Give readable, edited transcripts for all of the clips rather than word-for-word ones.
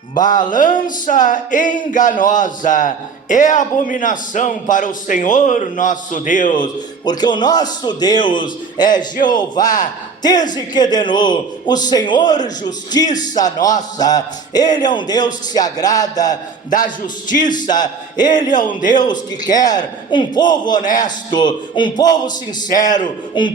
Balança enganosa é abominação para o Senhor nosso Deus, porque o nosso Deus é Jeová Tzekedenu, o Senhor justiça nossa. Ele é um Deus que se agrada da justiça, Ele é um Deus que quer um povo honesto, um povo sincero, um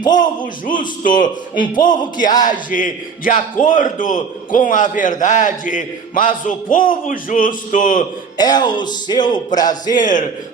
povo justo, um povo que age de acordo com a verdade, mas o povo justo é o seu prazer.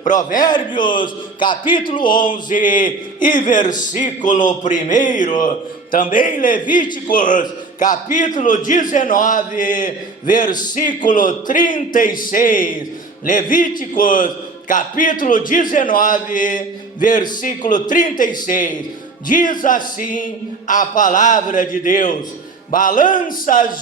Provérbios capítulo 11 e versículo 1. Também Levíticos, capítulo 19, versículo 36. Levíticos, capítulo 19, versículo 36. Diz assim a palavra de Deus: balanças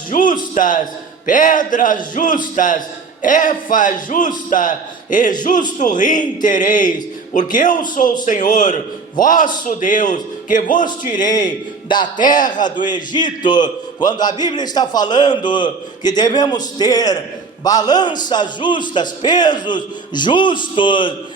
justas, pedras justas, efa justa e justo rim tereis, porque eu sou o Senhor, vosso Deus, que vos tirei da terra do Egito. Quando a Bíblia está falando que devemos ter balanças justas, pesos justos,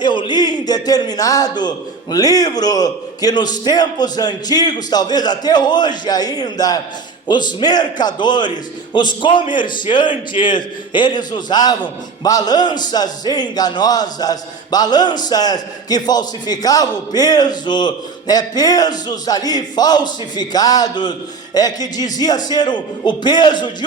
eu li em determinado livro que nos tempos antigos, talvez até hoje ainda, os mercadores, os comerciantes, eles usavam balanças enganosas, balanças que falsificavam o peso, pesos ali falsificados, que dizia ser o peso de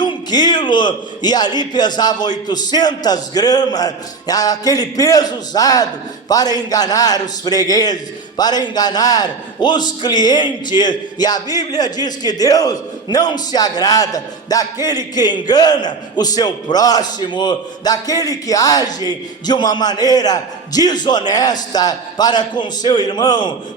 1 quilo, e ali pesava 800 gramas, aquele peso usado para enganar os fregueses, para enganar os clientes. E a Bíblia diz que Deus não se agrada daquele que engana o seu próximo, daquele que age de uma maneira desonesta para com seu irmão,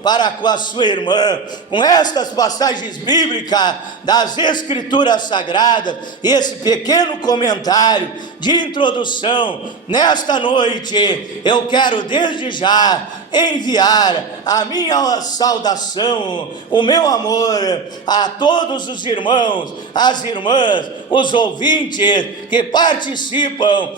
para com a sua irmã. Com estas passagens bíblicas das Escrituras Sagradas e esse pequeno comentário de introdução, nesta noite eu quero desde já enviar a minha saudação, o meu amor a todos os irmãos, as irmãs, os ouvintes que participam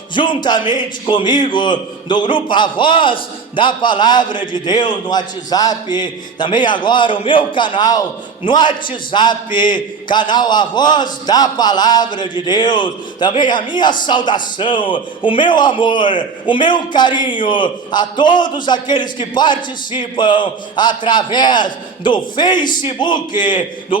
juntamente comigo do grupo A Voz da Palavra de Deus no WhatsApp, também agora o meu canal no WhatsApp, canal A Voz da Palavra de Deus. Também a minha saudação, o meu amor, o meu carinho a todos aqueles que participam através do Facebook, do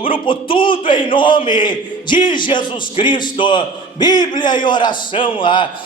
grupo Tudo em Nome de Jesus Cristo, Bíblia e oração,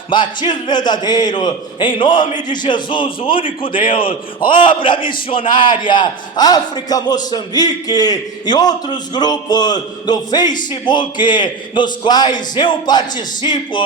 batismo verdadeiro, em nome de Jesus, o único Deus, obra missionária, África, Moçambique e outros grupos do Facebook, nos quais eu participo.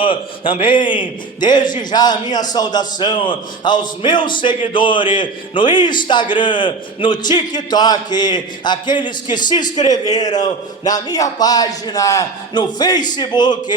Também, desde já, a minha saudação aos meus seguidores no Instagram, no TikTok, aqueles que se inscreveram na minha página no Facebook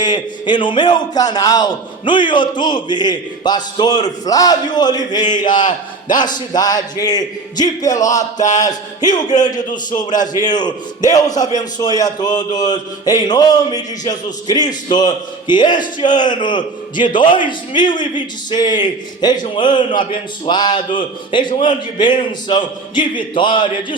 e no meu canal no YouTube, Pastor Flávio Oliveira, da cidade de Pelotas, Rio Grande do Sul, Brasil. Deus abençoe a todos, em nome de Jesus Cristo, que este ano de 2026 seja um ano abençoado, seja um ano de bênção, de vitória, de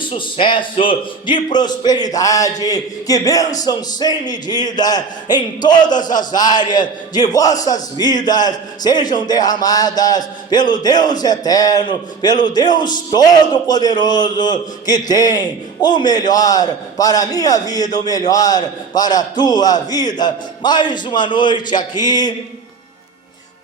sucesso, de prosperidade, que bênção sem medida em todas as áreas de vossas vidas sejam derramadas pelo Deus eterno, pelo Deus Todo-Poderoso, que tem o melhor para a minha vida, o melhor para a tua vida. Mais uma noite aqui,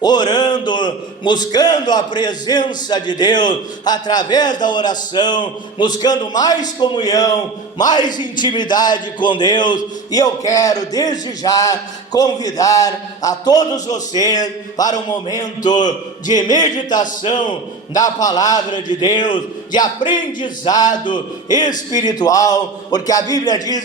orando, buscando a presença de Deus através da oração, buscando mais comunhão, mais intimidade com Deus. E eu quero desde já convidar a todos vocês para um momento de meditação da palavra de Deus, de aprendizado espiritual, porque a Bíblia diz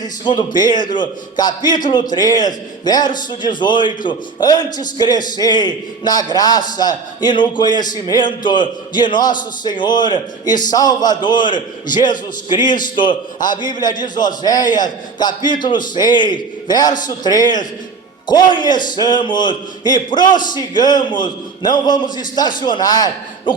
em 2 Pedro, capítulo 3, verso 18: antes crescei na graça e no conhecimento de nosso Senhor e Salvador Jesus Cristo. A Bíblia diz, Oséias, capítulo 6, verso 3: conheçamos e prossigamos, não vamos estacionar no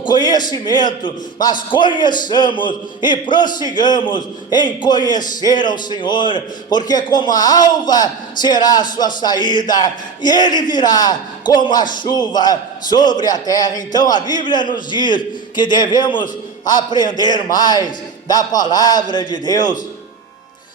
conhecimento, mas conheçamos e prossigamos em conhecer ao Senhor, porque como a alva será a sua saída, e Ele virá como a chuva sobre a terra. Então a Bíblia nos diz que devemos aprender mais da palavra de Deus.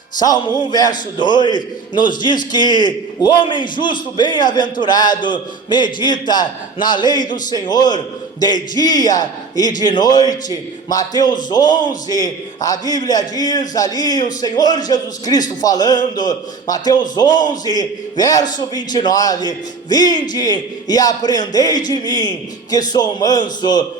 Salmo 1, verso 2, nos diz que o homem justo, bem-aventurado, medita na lei do Senhor de dia e de noite. Mateus 11, a Bíblia diz ali, o Senhor Jesus Cristo falando, Mateus 11, verso 29, vinde e aprendei de mim, que sou manso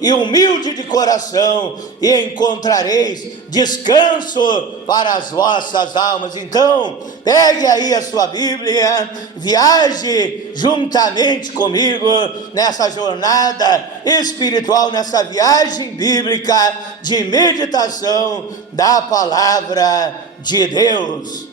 e humilde de coração, e encontrareis descanso para as vossas almas. Então, pegue aí a sua Bíblia, viaje juntamente comigo nessa jornada espiritual, nessa viagem bíblica de meditação da palavra de Deus.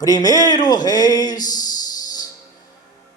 1 Reis,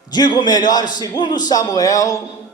digo melhor, 2 Samuel,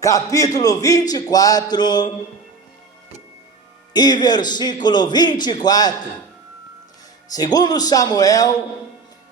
capítulo 24 e versículo 24. 2 Samuel,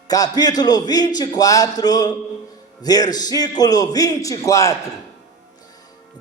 capítulo 24, versículo 24.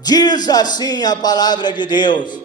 Diz assim a palavra de Deus: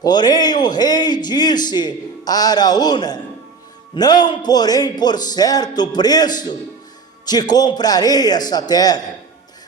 porém o rei disse a Araúna: não, porém, por certo preço te comprarei essa terra,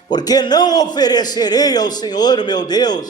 porque não oferecerei ao Senhor meu Deus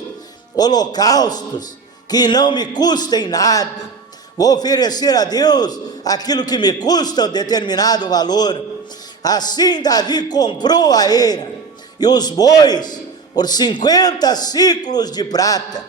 holocaustos que não me custem nada. Vou oferecer a Deus aquilo que me custa um determinado valor. Assim Davi comprou a eira e os bois por 50 siclos de prata,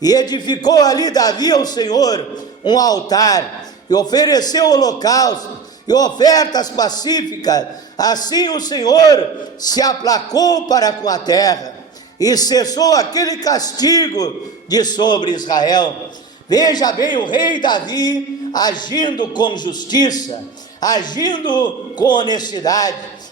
e edificou ali Davi ao Senhor um altar, e ofereceu holocausto e ofertas pacíficas. Assim o Senhor se aplacou para com a terra, e cessou aquele castigo de sobre Israel. Veja bem, o rei Davi agindo com justiça, agindo com honestidade,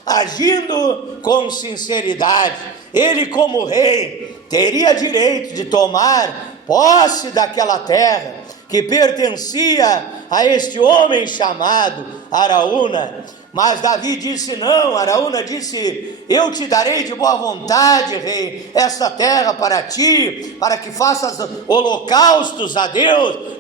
agindo com sinceridade. Ele, como rei, teria direito de tomar posse daquela terra que pertencia a este homem chamado Araúna. Mas Davi disse não. Araúna disse: eu te darei de boa vontade, rei, essa terra para ti, para que faças holocaustos a Deus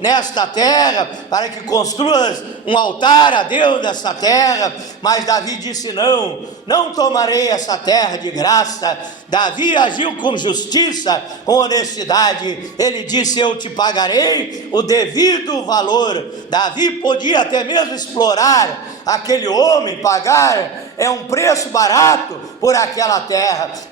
nesta terra, para que construas um altar a Deus nessa terra. Mas Davi disse não, não tomarei essa terra de graça. Davi agiu com justiça, com honestidade. Ele disse: eu te pagarei o devido valor. Davi podia até mesmo explorar aquele homem, pagar um preço barato por aquela terra,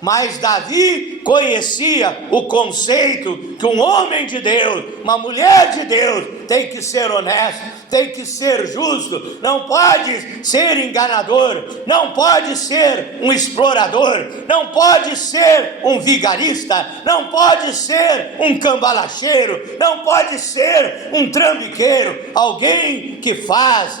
mas Davi conhecia o conceito que um homem de Deus, uma mulher de Deus, tem que ser honesto, tem que ser justo, não pode ser enganador, não pode ser um explorador, não pode ser um vigarista, não pode ser um cambalacheiro, não pode ser um trambiqueiro, alguém que faz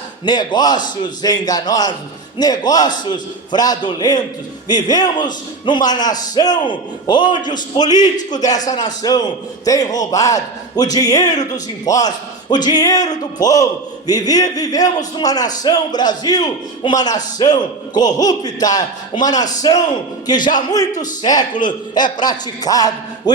negócios enganosos, negócios fraudulentos. Vivemos numa nação onde os políticos dessa nação têm roubado o dinheiro dos impostos, o dinheiro do povo. Vivemos numa nação, Brasil, uma nação corrupta, uma nação que já há muitos séculos é praticado o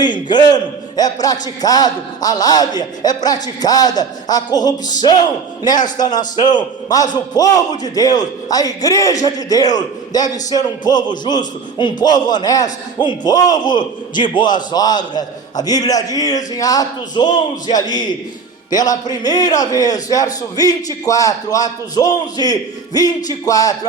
engano, é praticado a lábia, é praticada a corrupção nesta nação. Mas o povo de Deus, a igreja de Deus, deve ser um povo justo, um povo honesto, um povo de boas obras. A Bíblia diz em Atos 11 ali, pela primeira vez, verso 24, Atos 11, 24,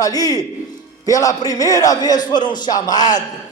ali, pela primeira vez foram chamados,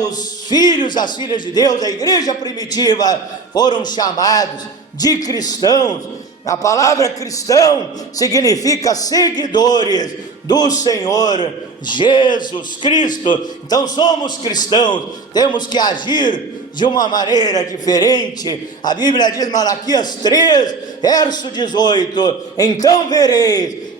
os filhos, as filhas de Deus, a igreja primitiva, foram chamados de cristãos. A palavra cristão significa seguidores do Senhor Jesus Cristo. Então somos cristãos, temos que agir de uma maneira diferente. A Bíblia diz, Malaquias 3, verso 18: então vereis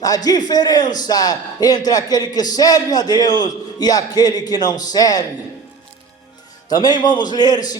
a diferença entre aquele que serve a Deus e aquele que não serve. Também vamos ler 2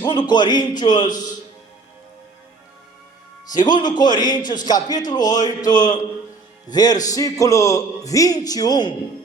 Coríntios capítulo 8, versículo 21.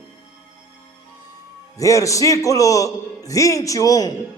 Versículo 21.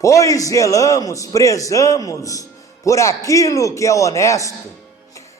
Pois zelamos, prezamos por aquilo que é honesto,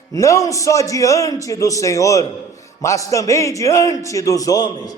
não só diante do Senhor, mas também diante dos homens.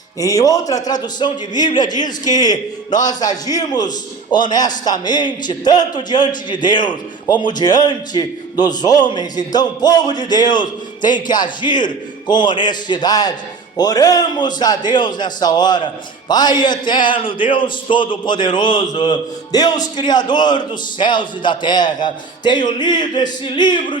Em outra tradução de Bíblia diz que nós agimos honestamente, tanto diante de Deus, como diante dos homens. Então o povo de Deus tem que agir com honestidade. Oramos a Deus nessa hora. Pai eterno, Deus todo-poderoso, Deus criador dos céus e da terra, tenho lido esse livro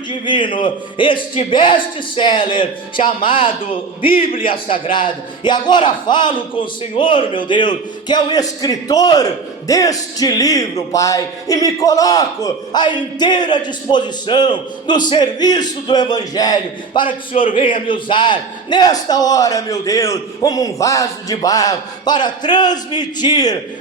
divino, este best-seller chamado Bíblia Sagrada, e agora falo com o Senhor, meu Deus, que é o escritor deste livro, Pai, e me coloco à inteira disposição do serviço do Evangelho, para que o Senhor venha me usar nesta hora, meu Deus, como um vaso de barro, para transmitir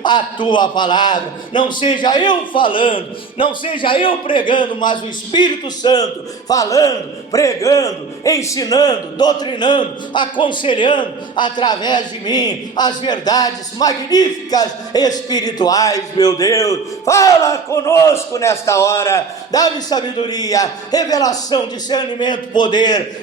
a Tua palavra. Não seja eu falando, não seja eu pregando, mas o Espírito Santo falando, pregando, ensinando, doutrinando, aconselhando através de mim as verdades magníficas espirituais, meu Deus. Fala conosco nesta hora, dá-me sabedoria, revelação, discernimento, poder,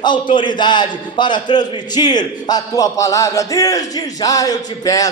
autoridade para transmitir a Tua palavra. Desde já eu te peço,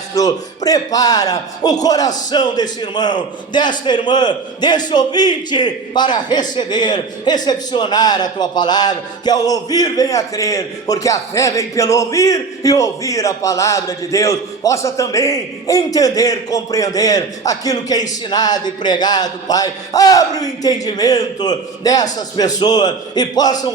prepara o coração desse irmão, desta irmã, desse ouvinte para recepcionar a Tua palavra, que ao ouvir venha a crer, porque a fé vem pelo ouvir e ouvir a palavra de Deus, possa também entender, compreender aquilo que é ensinado e pregado, Pai. Abre o entendimento dessas pessoas e possam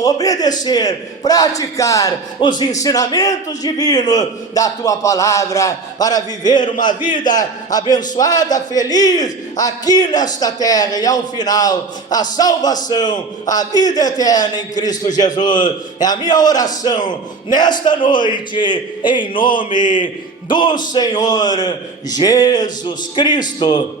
obedecer, praticar os ensinamentos divinos da Tua palavra, para viver uma vida abençoada, feliz aqui nesta terra, e ao final a salvação, a vida eterna em Cristo Jesus. É a minha oração nesta noite, em nome do Senhor Jesus Cristo.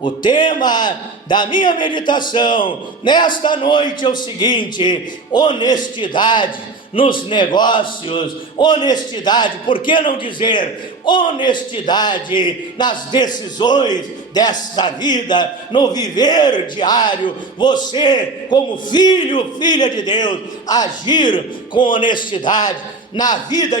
O tema da minha meditação nesta noite é o seguinte: honestidade nos negócios, honestidade, por que não dizer honestidade nas decisões desta vida, no viver diário. Você, como filho, filha de Deus, agir com honestidade na vida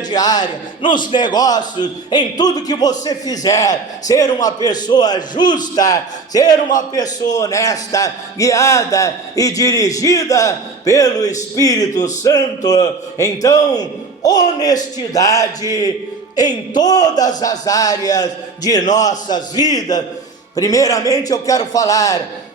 diária, nos negócios, em tudo que você fizer, ser uma pessoa justa, ser uma pessoa honesta, guiada e dirigida pelo Espírito Santo. Então, honestidade em todas as áreas de nossas vidas. Primeiramente eu quero falar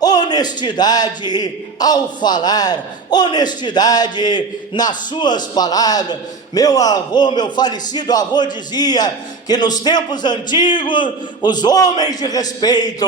honestidade ao falar, honestidade nas suas palavras. Meu avô, meu falecido avô dizia que nos tempos antigos, os homens de respeito,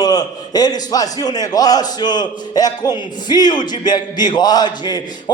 eles faziam negócio com um fio de bigode,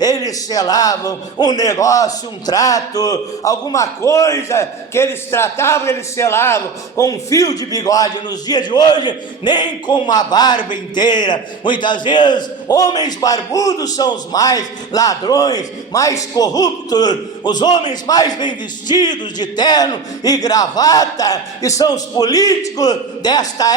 eles selavam um negócio, um trato, alguma coisa que eles tratavam, eles selavam com um fio de bigode. Nos dias de hoje, nem com uma barba inteira. Muitas vezes, homens barbudos são os mais ladrões, mais corruptos, os homens mais bem vestidos, de terno e gravata, e são os políticos desta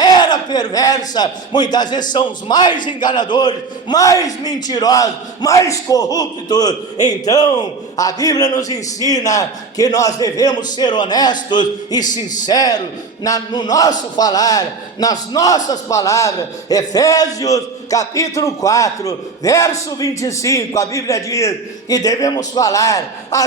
era perversa. Muitas vezes são os mais enganadores, mais mentirosos, mais corruptos. Então, a Bíblia nos ensina que nós devemos ser honestos e sinceros no nosso falar, nas nossas palavras. Efésios capítulo 4, verso 25, a Bíblia diz que devemos falar a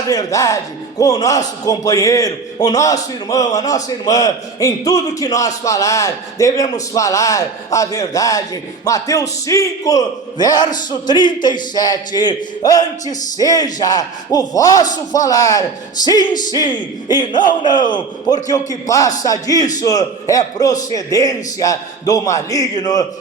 verdade com o nosso companheiro, o nosso irmão, a nossa irmã. Em tudo que nós falar, devemos falar a verdade. Mateus 5, verso 37. Antes seja o vosso falar sim, sim, e não, não, porque o que passa disso é procedência do maligno.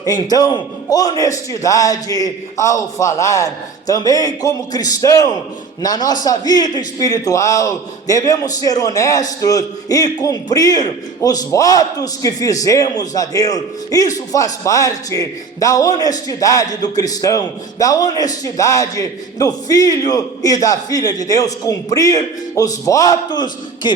Então, honestidade ao falar. Também como cristão, na nossa vida espiritual, devemos ser honestos e cumprir os votos que fizemos a Deus. Isso faz parte da honestidade do cristão, da honestidade do filho e da filha de Deus, cumprir os votos que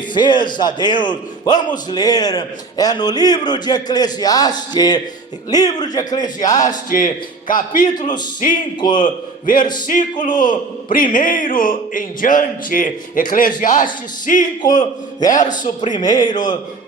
fez a Deus. Vamos ler, no livro de Eclesiastes, capítulo 5, versículo 1 em diante. Eclesiastes 5, verso 1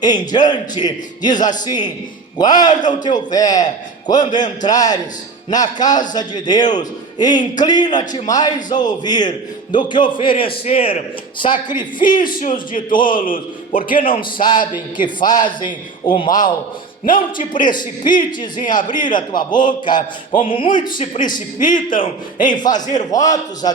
em diante, diz assim: guarda o teu pé quando entrares na casa de Deus, e inclina-te mais a ouvir do que oferecer sacrifícios de tolos, porque não sabem que fazem o mal. Não te precipites em abrir a tua boca, como muitos se precipitam em fazer votos a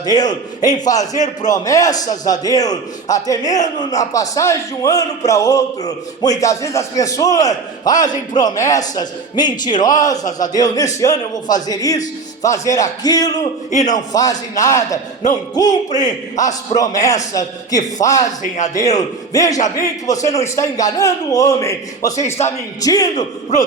Deus, em fazer promessas a Deus, até mesmo na passagem de um ano para outro. Muitas vezes as pessoas fazem promessas mentirosas a Deus: nesse ano eu vou fazer isso, fazer aquilo, e não fazem nada, não cumprem as promessas que fazem a Deus. Veja bem que você não está enganando o homem, você está mentindo para o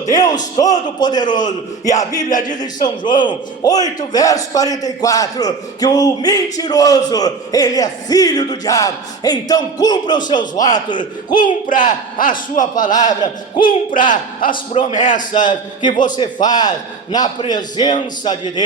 Deus Todo-Poderoso. E a Bíblia diz em São João 8, verso 44, que o mentiroso, ele é filho do diabo. Então cumpra os seus votos, cumpra a sua palavra, cumpra as promessas que você faz na presença de Deus.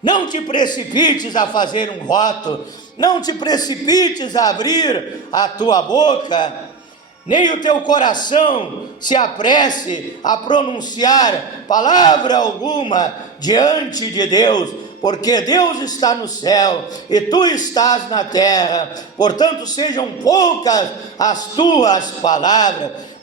Não te precipites a fazer um voto, não te precipites a abrir a tua boca, nem o teu coração se apresse a pronunciar palavra alguma diante de Deus, porque Deus está no céu e tu estás na terra. Portanto, sejam poucas as tuas palavras,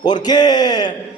porque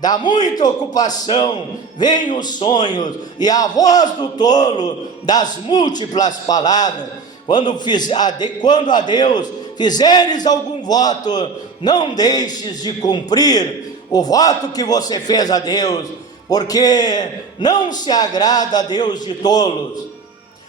da muita ocupação vêm os sonhos, e a voz do tolo das múltiplas palavras. Quando a Deus fizeres algum voto, não deixes de cumprir o voto que você fez a Deus, porque não se agrada a Deus de tolos.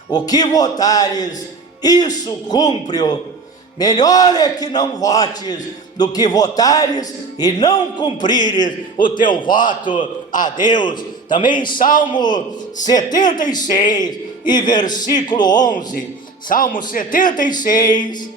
O que votares, isso cumpre-o. Melhor é que não votes do que votares e não cumprires o teu voto a Deus. Também Salmo 76 e versículo 11. Salmo 76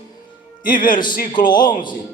e versículo 11.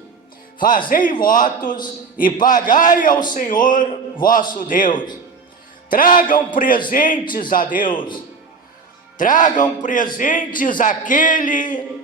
Fazei votos e pagai ao Senhor vosso Deus. Tragam presentes a Deus. Tragam presentes àquele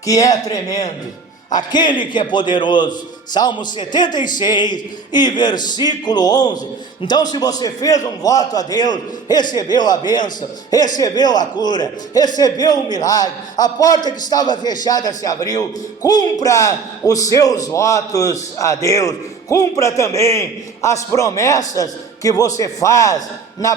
que é tremendo, aquele que é poderoso. Salmo 76 e versículo 11. Então, se você fez um voto a Deus, recebeu a bênção, recebeu a cura, recebeu o milagre, a porta que estava fechada se abriu. Cumpra os seus votos a Deus, cumpra também as promessas que você faz na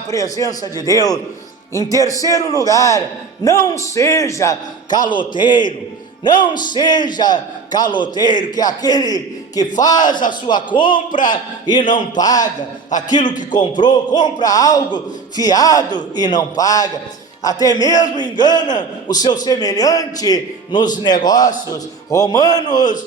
presença de Deus. Em terceiro lugar, não seja caloteiro. Não seja caloteiro, que é aquele que faz a sua compra e não paga. Aquilo que comprou, compra algo fiado e não paga. Até mesmo engana o seu semelhante nos negócios. Romanos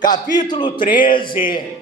capítulo 13,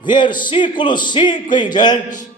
versículo 5 em diante.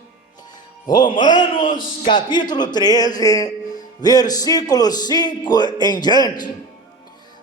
Romanos capítulo 13, versículo 5 em diante.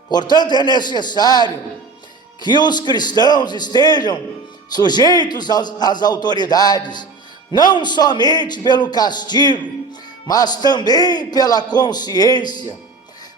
Portanto, é necessário que os cristãos estejam sujeitos às autoridades, não somente pelo castigo, mas também pela consciência.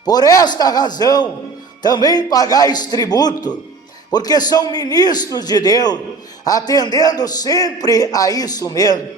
Por esta razão, também pagais tributo, porque são ministros de Deus, atendendo sempre a isso mesmo.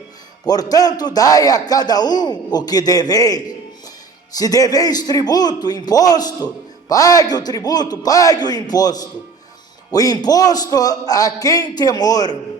Portanto, dai a cada um o que deveis. Se deveis tributo, imposto, pague o tributo, pague o imposto. O imposto a quem temor,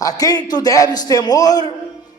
a quem tu deves temor,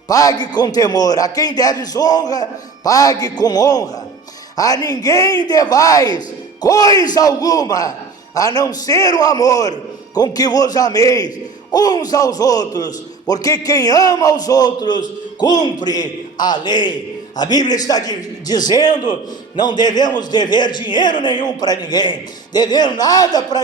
pague com temor. A quem deves honra, pague com honra. A ninguém devais coisa alguma, a não ser o amor com que vos ameis uns aos outros, porque quem ama aos outros cumpre a lei. A Bíblia está dizendo: não devemos dever dinheiro nenhum para ninguém, dever nada para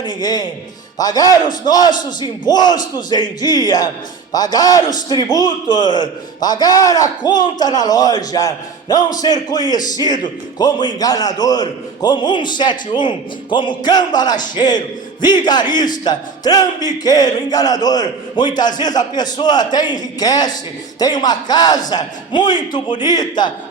ninguém, pagar os nossos impostos em dia, pagar os tributos, pagar a conta na loja, não ser conhecido como enganador, como 171, como cambalacheiro, vigarista, trambiqueiro, enganador. Muitas vezes a pessoa até enriquece, tem uma casa muito bonita,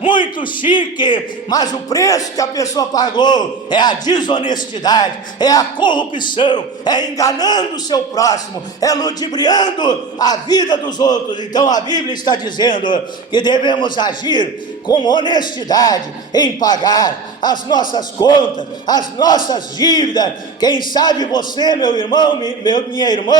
muito chique, mas o preço que a pessoa pagou é a desonestidade, é a corrupção, é enganando o seu próximo, é ludibriando a vida dos outros. Então a Bíblia está dizendo que devemos agir com honestidade em pagar as nossas contas, as nossas dívidas. Quem sabe você, meu irmão, minha irmã,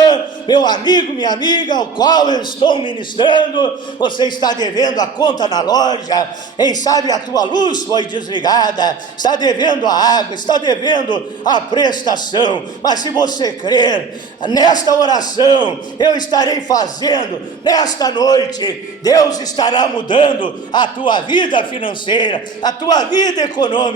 meu amigo, minha amiga, ao qual eu estou ministrando, você está devendo a conta na loja. Quem sabe a tua luz foi desligada, está devendo a água, está devendo a prestação. Mas se você crer nesta oração, eu estarei fazendo nesta noite, Deus estará mudando a tua vida financeira, a tua vida econômica.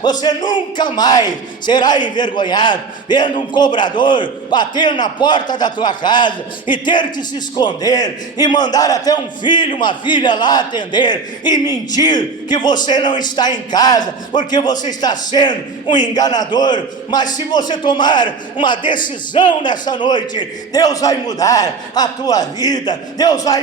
Você nunca mais será envergonhado vendo um cobrador bater na porta da tua casa e ter que se esconder e mandar até um filho, uma filha lá atender e mentir que você não está em casa porque você está sendo um enganador. Mas se você tomar uma decisão nessa noite, Deus vai mudar a tua vida, Deus vai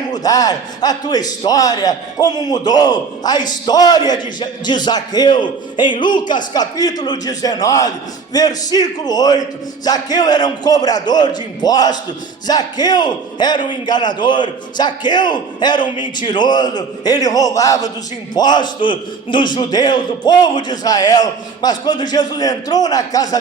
mudar a tua história, como mudou a história de Zaqueu em Lucas capítulo 19, versículo 8. Zaqueu era um cobrador de impostos, Zaqueu era um enganador, Zaqueu era um mentiroso, ele roubava dos impostos dos judeus, do povo de Israel. Mas quando Jesus entrou na casa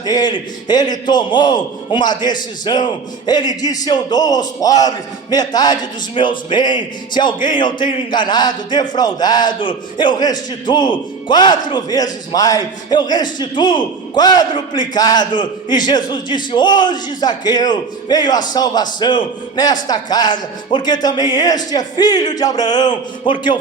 dele, ele tomou uma decisão. Ele disse: eu dou aos pobres metade dos meus bens. Se alguém eu tenho enganado, defraudado, eu restituo 4 vezes mais, eu restituo quadruplicado. E Jesus disse: hoje, Zaqueu, veio a salvação nesta casa, porque também este é filho de Abraão, porque o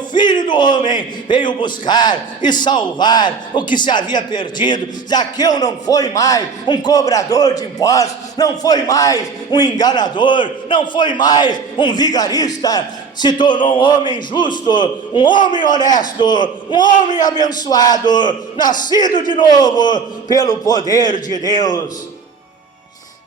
Filho do Homem veio buscar e salvar o que se havia perdido. Zaqueu não foi mais um cobrador de impostos, não foi mais um enganador, não foi mais um vigarista, se tornou um homem justo, um homem honesto, um homem abençoado, nascido de novo pelo poder de Deus.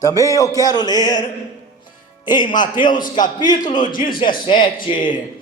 Também eu quero ler em Mateus capítulo 17,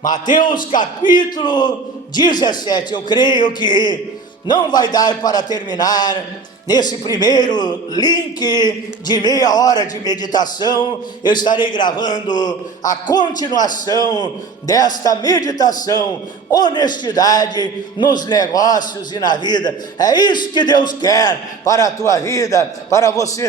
Mateus capítulo 17, eu creio que não vai dar para terminar nesse primeiro link de meia hora de meditação. Eu estarei gravando a continuação desta meditação, honestidade nos negócios e na vida. É isso que Deus quer para a tua vida, para você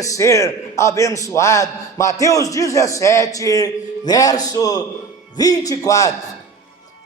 ser abençoado. Mateus 17, verso 24.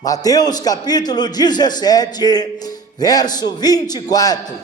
Mateus capítulo 17, verso 24.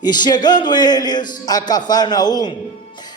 E chegando eles a Cafarnaum,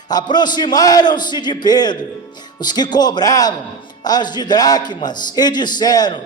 aproximaram-se de Pedro os que cobravam as didracmas e disseram: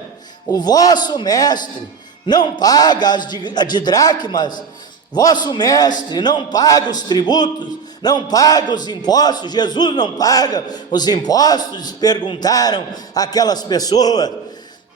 o vosso mestre não paga as didracmas? Vosso mestre não paga os tributos? Não paga os impostos? Jesus não paga os impostos? Perguntaram aquelas pessoas.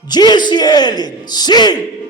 Disse ele: sim.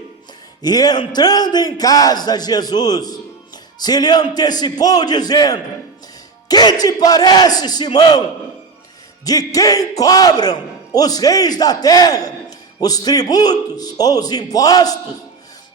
E entrando em casa, Jesus se lhe antecipou, dizendo: que te parece, Simão? De quem cobram os reis da terra os tributos ou os impostos?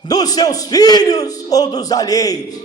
Dos seus filhos ou dos alheios?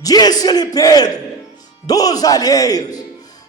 Disse-lhe Pedro: dos alheios.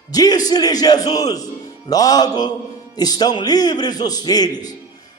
Disse-lhe Jesus: logo estão livres os filhos.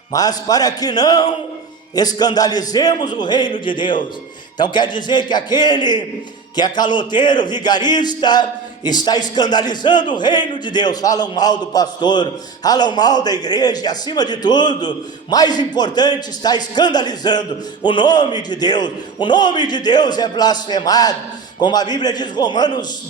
Mas para que não escandalizemos o reino de Deus. Então quer dizer que aquele que é caloteiro, vigarista, está escandalizando o reino de Deus. Falam mal do pastor, falam mal da igreja, e acima de tudo, mais importante, está escandalizando o nome de Deus. O nome de Deus é blasfemado, como a Bíblia diz, Romanos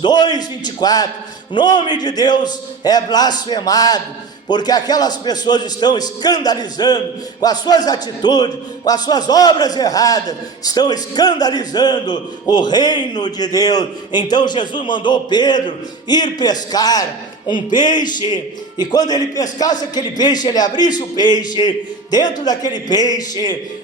2:24, o nome de Deus é blasfemado, porque aquelas pessoas estão escandalizando com as suas atitudes, com as suas obras erradas, estão escandalizando o reino de Deus. Então Jesus mandou Pedro ir pescar um peixe, e quando ele pescasse aquele peixe, ele abrisse o peixe, dentro daquele peixe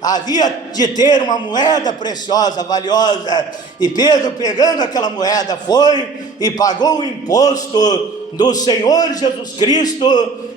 havia de ter uma moeda preciosa, valiosa, e Pedro, pegando aquela moeda, foi e pagou o imposto do Senhor Jesus Cristo,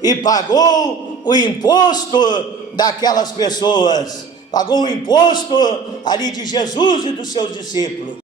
e pagou o imposto daquelas pessoas, pagou o imposto ali de Jesus e dos seus discípulos.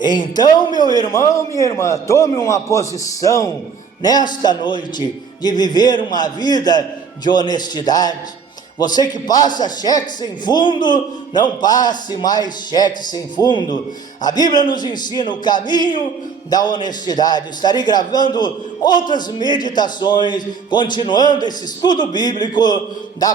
Então, meu irmão, minha irmã, tome uma posição nesta noite de viver uma vida de honestidade. Você que passa cheque sem fundo, não passe mais cheque sem fundo. A Bíblia nos ensina o caminho da honestidade. Estarei gravando outras meditações, continuando esse estudo bíblico da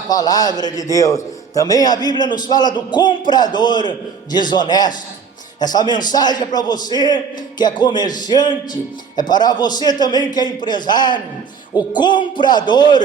palavra de Deus. Também a Bíblia nos fala do comprador desonesto. Essa mensagem é para você que é comerciante, é para você também que é empresário. O comprador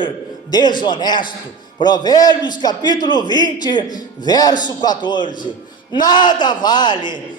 desonesto. Provérbios capítulo 20, verso 14. Nada vale,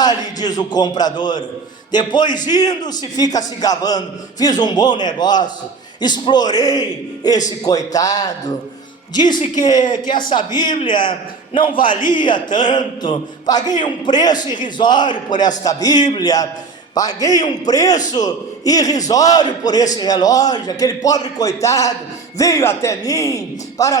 diz o comprador. Depois indo-se, fica se gabando. Fiz um bom negócio, explorei esse coitado. Disse que essa Bíblia não valia tanto. Paguei um preço irrisório por esta Bíblia. Paguei um preço irrisório por esse relógio. Aquele pobre coitado veio até mim para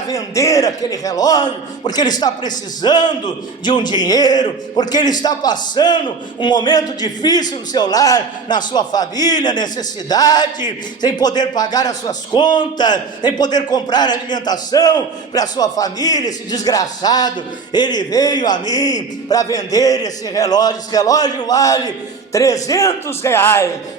vender aquele relógio, porque ele está precisando de um dinheiro, porque ele está passando um momento difícil no seu lar, na sua família, necessidade, sem poder pagar as suas contas, sem poder comprar alimentação para a sua família. Esse desgraçado, ele veio a mim para vender esse relógio. Esse relógio vale R$300,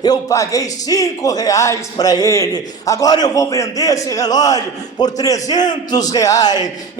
eu paguei R$5 para ele, agora eu vou vender esse relógio por R$300,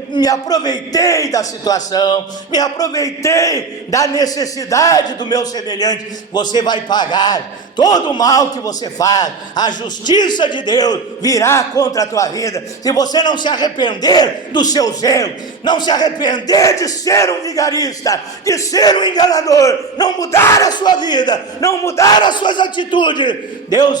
me aproveitei da situação, me aproveitei da necessidade do meu semelhante. Você vai pagar todo o mal que você faz, a justiça de Deus virá contra a tua vida, se você não se arrepender do seu zelo, não se arrepender de ser um vigarista, de ser um enganador, não mudar a sua vida, não mudar as suas atitudes, Deus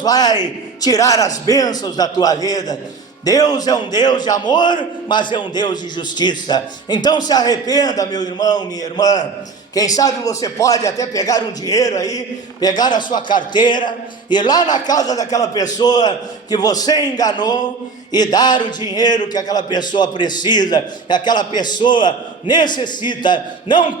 vai tirar as bênçãos da tua vida. Deus é um Deus de amor, mas é um Deus de justiça. Então se arrependa, meu irmão, minha irmã. Quem sabe você pode até pegar um dinheiro aí, pegar a sua carteira, ir lá na casa daquela pessoa que você enganou e dar o dinheiro que aquela pessoa precisa, que aquela pessoa necessita. Não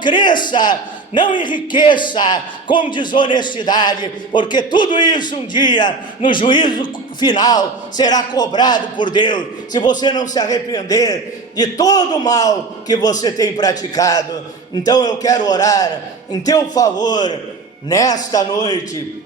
cresça, não enriqueça com desonestidade, porque tudo isso um dia, no juízo final, será cobrado por Deus, se você não se arrepender de todo o mal que você tem praticado. Então eu quero orar em teu favor nesta noite.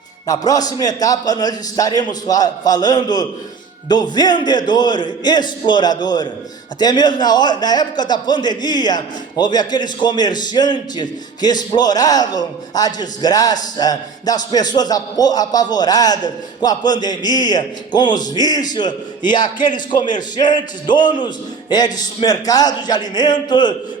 Na próxima etapa nós estaremos falando do vendedor explorador. Até mesmo na época da pandemia, houve aqueles comerciantes que exploravam a desgraça das pessoas apavoradas com a pandemia, com os vícios, e aqueles comerciantes, donos de mercados de alimentos,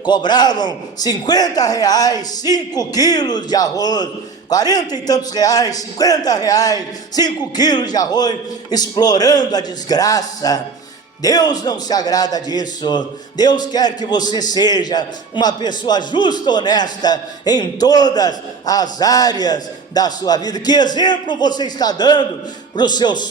cobravam R$50, 5 quilos de arroz, 40 e tantos reais, R$50, 5 quilos de arroz, explorando a desgraça. Deus não se agrada disso. Deus quer que você seja uma pessoa justa, honesta em todas as áreas da sua vida. Que exemplo você está dando para os seus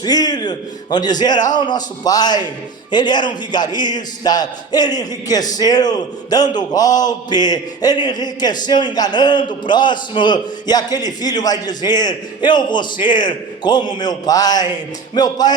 filhos? Vão dizer: o nosso pai, ele era um vigarista, ele enriqueceu dando golpe, ele enriqueceu enganando o próximo. E aquele filho vai dizer: eu vou ser como meu pai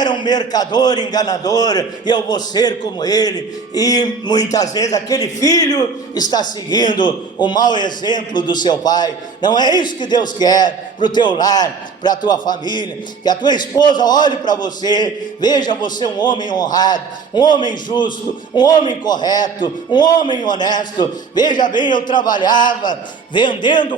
era um mercador enganador, e eu vou ser como ele. E muitas vezes aquele filho está seguindo o mau exemplo do seu pai. Não é isso que Deus quer para o teu lar, para a tua família. Que a tua esposa olhe para você, veja você um homem honrado, um homem justo, um homem correto, um homem honesto. Veja bem, eu trabalhava vendendo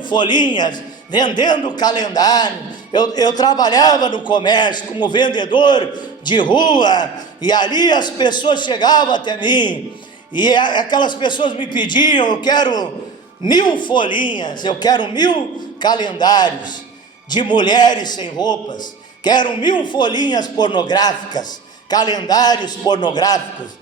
folhinhas, vendendo calendário. Eu trabalhava no comércio como vendedor de rua, e ali as pessoas chegavam até mim, e aquelas pessoas me pediam: eu quero 1000 folhinhas, eu quero 1000 calendários de mulheres sem roupas, quero 1000 folhinhas pornográficas, calendários pornográficos,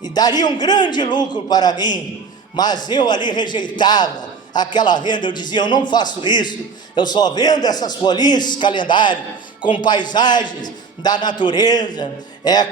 e daria um grande lucro para mim. Mas eu ali rejeitava aquela venda. Eu dizia: eu não faço isso, eu só vendo essas folhinhas, esses calendários com paisagens da natureza,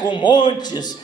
com montes,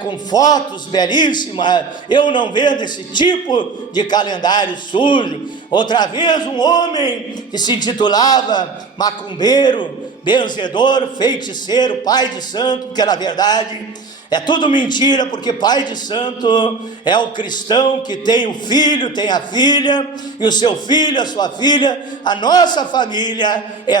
com fotos belíssimas. Eu não vendo esse tipo de calendário sujo. Outra vez, um homem que se intitulava macumbeiro, benzedor, feiticeiro, pai de santo, porque na verdade é tudo mentira, porque pai de santo é o cristão que tem o filho, tem a filha, e o seu filho, a sua filha. A nossa família é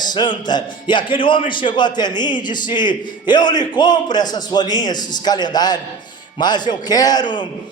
santa. E aquele homem chegou até mim e disse: eu lhe compro essas folhinhas, esses calendários, mas eu quero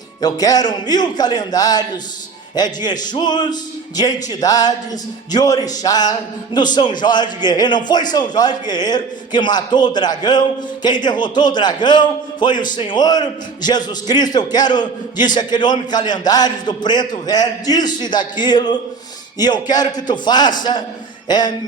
1000 calendários de Exus, de entidades, de orixá, do São Jorge Guerreiro. Não foi São Jorge Guerreiro que matou o dragão, quem derrotou o dragão foi o Senhor Jesus Cristo. Eu quero, disse aquele homem, calendários do preto velho, disso e daquilo, e eu quero que tu faça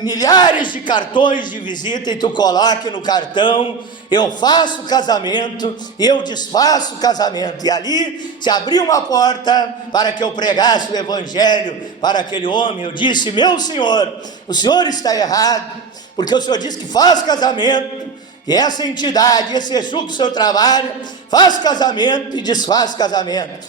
milhares de cartões de visita, e tu coloque no cartão: eu faço casamento e eu desfaço casamento. E ali se abriu uma porta para que eu pregasse o evangelho para aquele homem. Eu disse: meu senhor, o senhor está errado, porque o senhor disse que faz casamento, e essa entidade, esse Exu que o senhor trabalha, faz casamento e desfaz casamento.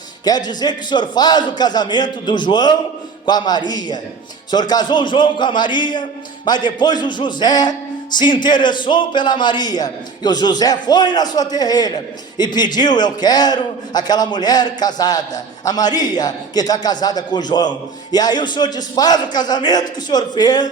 Quer dizer que o senhor faz o casamento do João com a Maria. O senhor casou o João com a Maria, mas depois o José se interessou pela Maria, e o José foi na sua terreira e pediu: eu quero aquela mulher casada, a Maria que está casada com o João. E aí o senhor desfaz o casamento que o senhor fez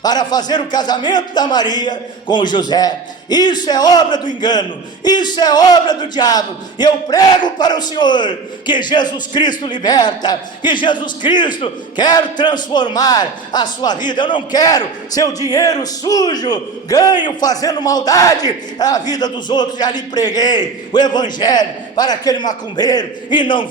para fazer o casamento da Maria com o José. Isso é obra do engano, isso é obra do diabo. E eu prego para o Senhor que Jesus Cristo liberta, que Jesus Cristo quer transformar a sua vida. Eu não quero seu dinheiro sujo, ganho fazendo maldade à vida dos outros. Já lhe preguei o evangelho para aquele macumbeiro e não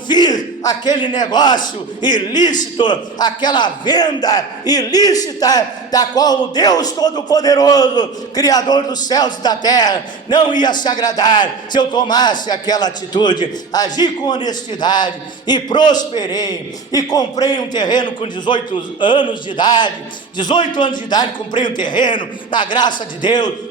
fiz aquele negócio ilícito, aquela venda ilícita, da qual o Deus Todo-Poderoso, Criador dos céus e da terra, não ia se agradar se eu tomasse aquela atitude. Agi com honestidade e prosperei, e comprei um terreno com 18 anos de idade. 18 anos de idade comprei um terreno, na graça de Deus,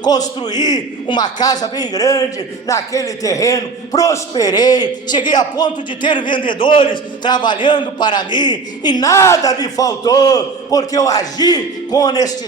construí uma casa bem grande naquele terreno, prosperei, cheguei a ponto de ter vendedores trabalhando para mim, e nada me faltou, porque eu agi com honestidade.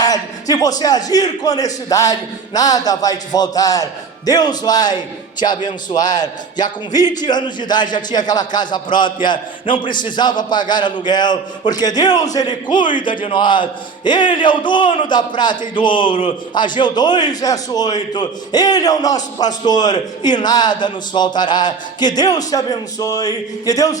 Se você agir com honestidade, nada vai te faltar. Deus vai te abençoar. Já com 20 anos de idade já tinha aquela casa própria, não precisava pagar aluguel, porque Deus, Ele cuida de nós. Ele é o dono da prata e do ouro. Ageu 2, verso 8. Ele é o nosso pastor e nada nos faltará. Que Deus te abençoe, que Deus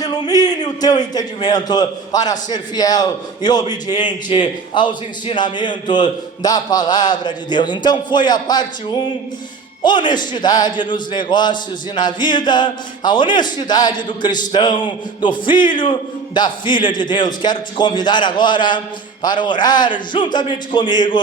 ilumine o teu entendimento para ser fiel e obediente aos ensinamentos da palavra de Deus. Então foi a parte 1, honestidade nos negócios e na vida, a honestidade do cristão, do filho, da filha de Deus. Quero te convidar agora para orar juntamente comigo,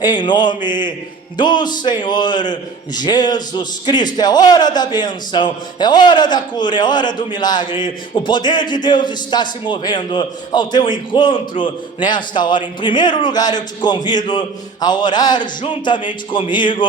em nome do Senhor Jesus Cristo. É hora da bênção, é hora da cura, é hora do milagre. O poder de Deus está se movendo ao teu encontro nesta hora. Em primeiro lugar, eu te convido a orar juntamente comigo,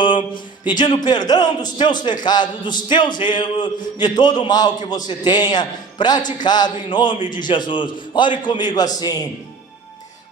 pedindo perdão dos teus pecados, dos teus erros, de todo o mal que você tenha praticado em nome de Jesus. Ore comigo assim: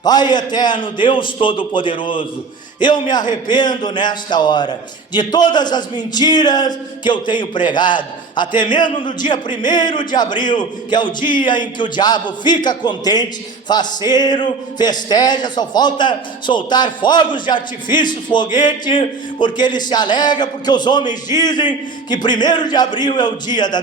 Pai eterno, Deus Todo-Poderoso, eu me arrependo nesta hora de todas as mentiras que eu tenho pregado, até mesmo no dia 1º de abril, que é o dia em que o diabo fica contente, faceiro, festeja, só falta soltar fogos de artifício, foguete, porque ele se alegra, porque os homens dizem que 1º de abril é o dia da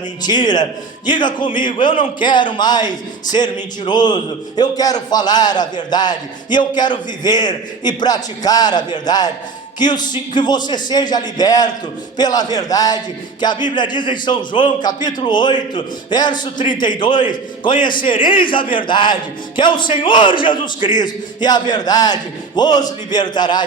mentira. Diga comigo: eu não quero mais ser mentiroso, eu quero falar a verdade, e eu quero viver e praticar a verdade. Que você seja liberto pela verdade, que a Bíblia diz em São João, capítulo 8, verso 32, conhecereis a verdade, que é o Senhor Jesus Cristo, e a verdade vos libertará.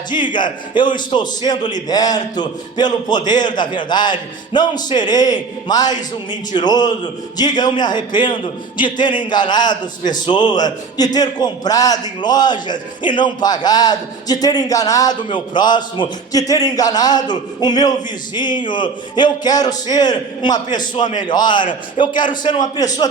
Diga: eu estou sendo liberto pelo poder da verdade, não serei mais um mentiroso. Diga: eu me arrependo de ter enganado as pessoas, de ter comprado em lojas e não pagado, de ter enganado o meu próximo, de ter enganado o meu vizinho. Eu quero ser uma pessoa melhor, eu quero ser uma pessoa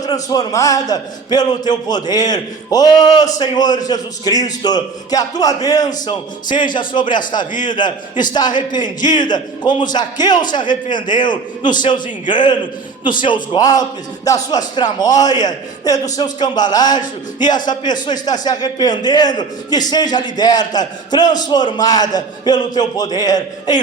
transformada pelo teu poder. Oh Senhor Jesus Cristo, que a tua bênção seja sobre esta vida. Está arrependida como Zaqueu se arrependeu dos seus enganos, dos seus golpes, das suas tramóias, dos seus cambalachos, e essa pessoa está se arrependendo. Que seja liberta, transformada pelo teu poder, em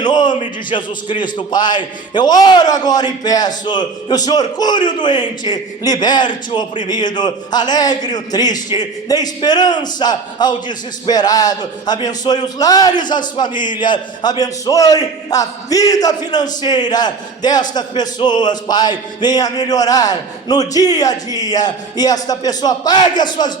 nome de Jesus Cristo. Pai, eu oro agora e peço que o Senhor cure o doente, liberte o oprimido, alegre o triste, dê esperança ao desesperado, abençoe os lares, as famílias, abençoe a vida financeira destas pessoas. Pai, venha melhorar no dia a dia, e esta pessoa pague as suas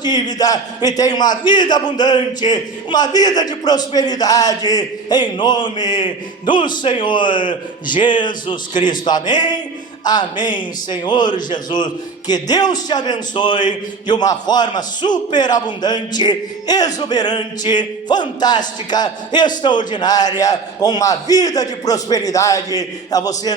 dívidas e tenha uma vida abundante, uma vida de prosperidade, em nome do Senhor Jesus Cristo. Amém? Amém, Senhor Jesus. Que Deus te abençoe de uma forma superabundante, exuberante, fantástica, extraordinária, com uma vida de prosperidade, para você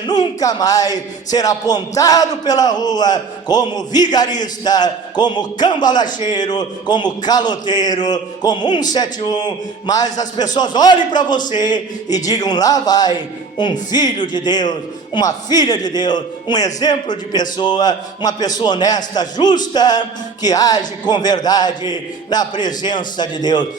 nunca mais ser apontado pela rua como vigarista, como cambalacheiro, como caloteiro, como 171, mas as pessoas olhem para você e digam: lá vai um filho de Deus, uma filha de Deus, um exemplo de pessoa, uma pessoa honesta, justa, que age com verdade na presença de Deus.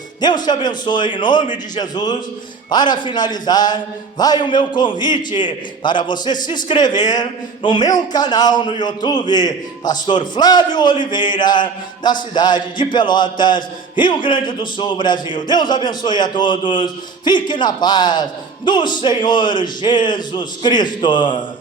Deus te abençoe em nome de Jesus. Para finalizar, vai o meu convite para você se inscrever no meu canal no YouTube, Pastor Flávio Oliveira, da cidade de Pelotas, Rio Grande do Sul, Brasil. Deus abençoe a todos. Fique na paz do Senhor Jesus Cristo.